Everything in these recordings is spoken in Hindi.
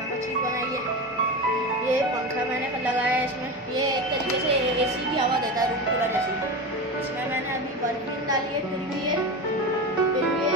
करामा चीज़ बनाई है। ये पंखा मैंने लगाया है इसमें, ये एक तरीके से एसी की हवा देता है रूम पूरा जैसे। इसमें मैंने अभी बर्फीन डाली है, फिर भी ये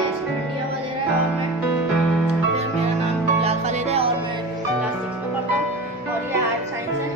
ऐसी ठंडी हवा दे रहा है। और मेरा नाम बिलाल खालिद है और मैं क्लास 6 में पढ़ता हूँ। और ये आर्ट साइंस है,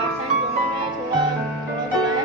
आर्ट साइंस दोनों में थोड़ा थोड़ा बुरा है।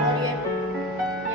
और ये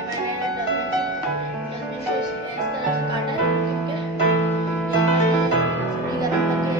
मैंने डस्टबिन को इस तरह से काटा है क्योंकि ये मैंने गर्म करके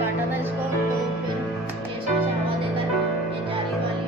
काटा था इसको, तो फिर ये इसमें से हवा देता है। ये जाली लगाई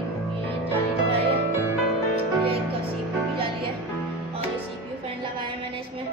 है, ये एक CPU की जाली है और ये CPU फैन लगाया है मैंने इसमें।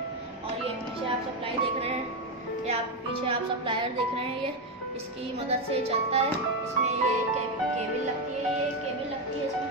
और ये पीछे आप सप्लाई देख रहे हैं, पीछे आप सप्लायर देख रहे हैं, ये इसकी मदद से चलता है। इसमें ये केबल लगती है इसमें,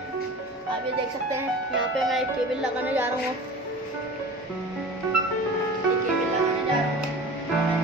आप ये देख सकते हैं। यहाँ पे मैं एक केबल लगाने जा रहा हूँ,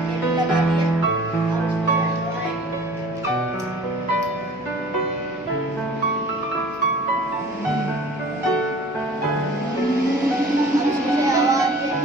केबल लगा दी है और इसमें हवा है। अब इसमें से हवा आती है।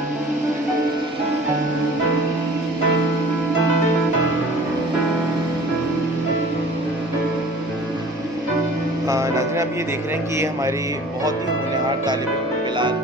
नाज़रीन, आप ये देख रहे हैं कि ये हमारी बहुत ही होनहार तालिब इल्म बिलाल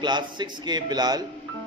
क्लास 6 के बिलाल,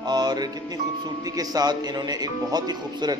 और कितनी खूबसूरती के साथ इन्होंने एक बहुत ही खूबसूरत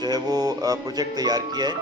जो है वो प्रोजेक्ट तैयार किया है।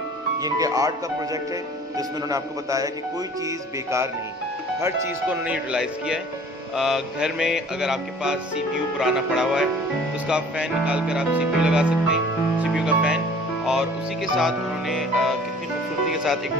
ये इनके आर्ट का प्रोजेक्ट है जिसमें उन्होंने आपको बताया कि कोई चीज़ बेकार नहीं, हर चीज़ को उन्होंने यूटिलाइज़ किया है। घर में अगर आपके पास CPU पुराना पड़ा हुआ है तो उसका फ़ैन निकाल कर आप CPU लगा सकते हैं, CPU का फ़ैन। और उसी के साथ उन्होंने कितनी खूबसूरती के साथ एक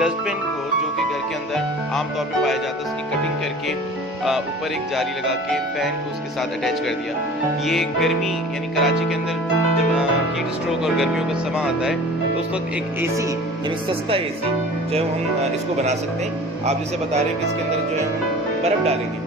डस्टबिन को, जो कि घर के अंदर आमतौर पर पाया जाता है, उसकी कटिंग करके ऊपर एक जाली लगा के फ़ैन को उसके साथ अटैच कर दिया। ये गर्मी यानी कराची के अंदर जब हीट स्ट्रोक और गर्मियों का समा आता है तो उस वक्त एक AC यानी सस्ता AC जो है हम इसको बना सकते हैं। आप जैसे बता रहे हैं कि इसके अंदर जो है हम बर्फ़ डालेंगे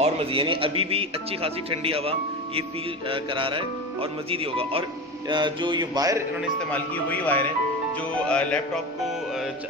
और मज़ीद, यानी अभी भी अच्छी खासी ठंडी हवा ये फील करा रहा है और मज़ीद ही होगा। और जो ये वायर इन्होंने इस्तेमाल की है वही वायर है जो लैपटॉप को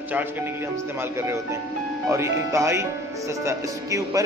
चार्ज करने के लिए हम इस्तेमाल कर रहे होते हैं, और ये इंतहाई सस्ता। इसके ऊपर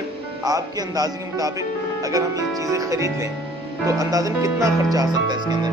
आपके अंदाजे के मुताबिक अगर हम ये चीज़ें ख़रीद लें तो अंदाज़न कितना खर्चा आ सकता है इसके अंदर?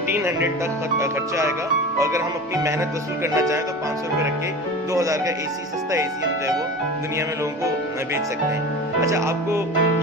1500 तक खर्चा आएगा। और अगर हम अपनी मेहनत वसूल करना चाहें तो 500 रुपये रख के 2000 का AC, सस्ता AC हम जो है वो दुनिया में लोगों को बेच सकते हैं। अच्छा, आपको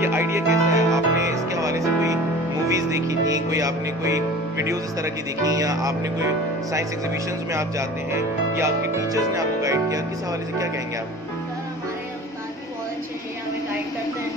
ये आइडिया कैसा है? आपने इसके हवाले से कोई मूवीज़ देखी थी, आपने कोई वीडियोज़ इस तरह की देखी, या आपने कोई साइंस एग्जीबिशंस में आप जाते हैं, या आपके टीचर्स ने आपको गाइड किया? किस हवाले से क्या कहेंगे आप? हमारे उस्ताद भी बहुत अच्छे हैं, हमें गाइड करते हैं।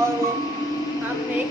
और वो हम एक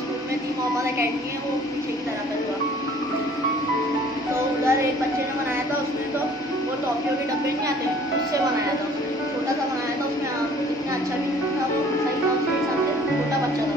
स्कूल में थी, मोहम्मद अकेडमी है, वो पीछे की तरफ है तो उधर एक बच्चे ने बनाया था। उसने तो वो टॉफियों के डब्बे नहीं आते, उससे बनाया था। उसने छोटा सा बनाया था, उसमें इतना अच्छा भी नहीं था, वो सही था उसके हिसाब से, छोटा बच्चा था।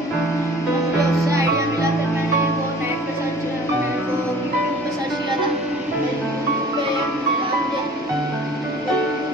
तो मुझे उससे आइडिया मिला, फिर मैंने वो नेट पे सर्च, मैंने वो यूट्यूब पे सर्च किया था, फिर यूट्यूब पे मिला मुझे, यूट्यूब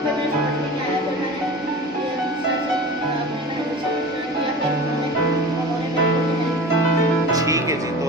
पे मेरे समझ में नहीं आया, फिर मैंने ये सर्च किया, फिर उन्होंने मेरे को। ठीक है जी, तो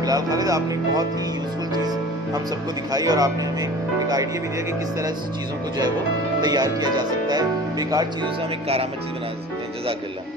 बिलाल खालिद, आपने बहुत ही यूज़फुल चीज़ हम सबको दिखाई और आपने हमें एक आइडिया भी दिया कि किस तरह से चीज़ों को जो है वो तैयार किया जा सकता है, बेकार चीज़ों से हम एक कारामद चीज़ बना सकते हैं। जज़ाकल्लाह।